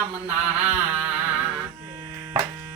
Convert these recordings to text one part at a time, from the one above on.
জানতাম না,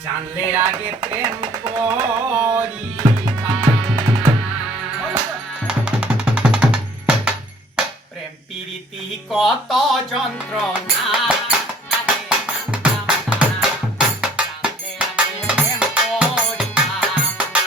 জানলে আগে প্রেম করিতাম না। প্রেম প্রীতি কত যন্ত্রণা, আগে জানতাম না, জানলে আগে প্রেম করিতাম না।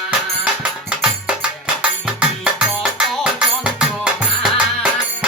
প্রেম প্রীতি কত যন্ত্রণা,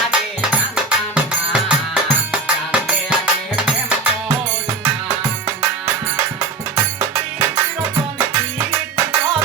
আগে জানতাম না, জানলে আগে প্রেম করিতাম না। চিরতন চিরতন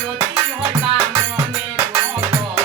যদি হইতাম মনের মতন,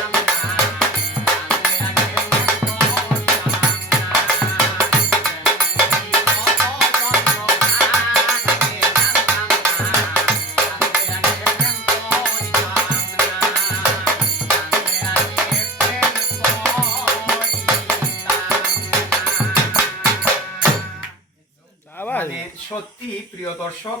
সত্যি প্রিয় দর্শক,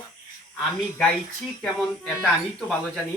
আমি গাইছি কেমন এটা আমি তো ভালো জানি।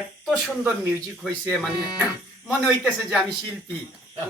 এত সুন্দর মিউজিক হয়েছে, মানে মনে হইতেছে যে আমি শিল্পী,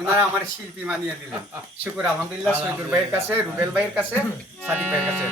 ওনারা আমার শিল্পী মানিয়ে দিলেন। শুকুর আলহামদুলিল্লাহ সৈদুর ভাইয়ের কাছে, রুবেল ভাইয়ের কাছে, সাদিক ভাইয়ের কাছে।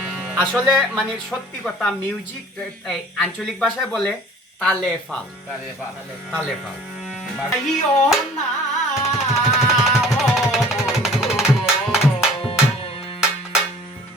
আসলে মানে সত্যি কথা, মিউজিক আঞ্চলিক ভাষায় বলে তালে ফাল, তালে ফাল। গাইও না ও বন্ধু,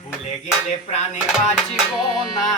ভুলে গেলে প্রাণে বাঁচিব না।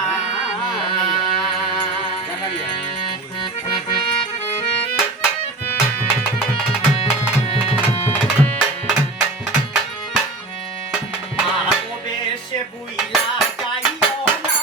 ভালোবেসে বুইলা যাইও না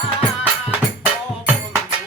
ও বন্ধু,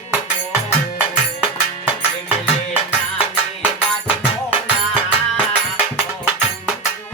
ভুলে গেলে প্রাণে বাঁচিব না ও বন্ধু,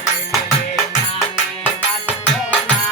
ভুলে গেলে প্রাণে বাঁচিব না।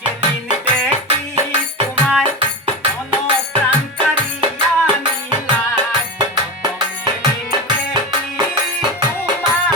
যেদিন দেখি তোমায় মন প্রাণ কারিয়া নিলাই, যেদিন দেখি তোমায়,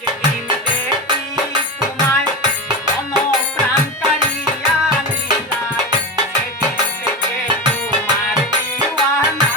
যেদিন দেখি তোমায় মন প্রাণ কারিয়া নিলাই, সেদিন থেকে তোমার দিওয়ানা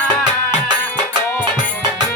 ও বন্ধু,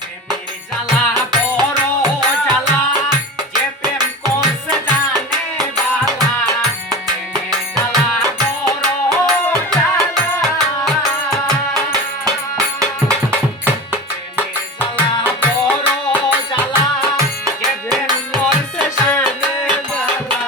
প্রেমের জ্বালা বড় জ্বালা, যে প্রেম করছে জানে বালা, প্রেমের জ্বালা বড় জ্বালা, প্রেমের জ্বালা বড় জ্বালা, যে প্রেম করছে জানে বালা,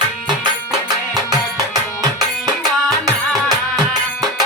সেই প্রেমে মজনু দিওয়ানা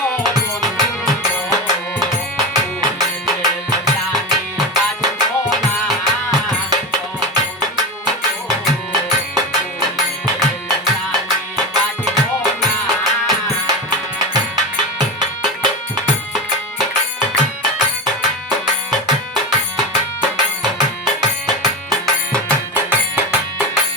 ও বন্ধু,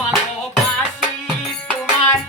ভালোবাসি তোমায়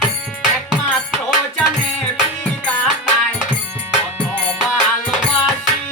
একমাত্র জানে বিধাতাই, কত ভালোবাসি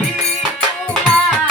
তোমায়,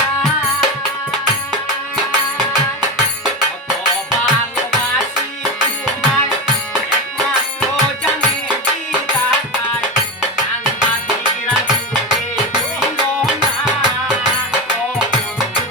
কত ভালোবাসি তোমায় একমাত্র জানে বিধাতাই, সাংবাদিকরা জুড়ে রইল না ও বন্ধু,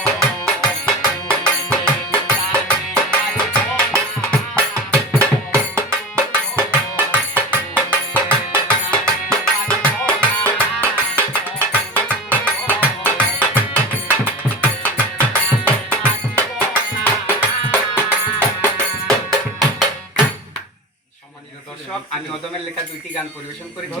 সম্মানিত দর্শক, আমি অদমের লেখা 2টি গান পরিবেশন করেছি।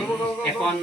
এখন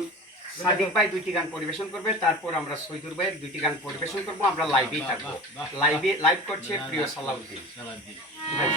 সাদিক ভাই 2টি গান পরিবেশন করবে, তারপর আমরা সৈদুর ভাইয়ের 2টি গান পরিবেশন করব। আমরা লাইভেই থাকবো। লাইভ করছে প্রিয় সালাউদ্দিন ভাই।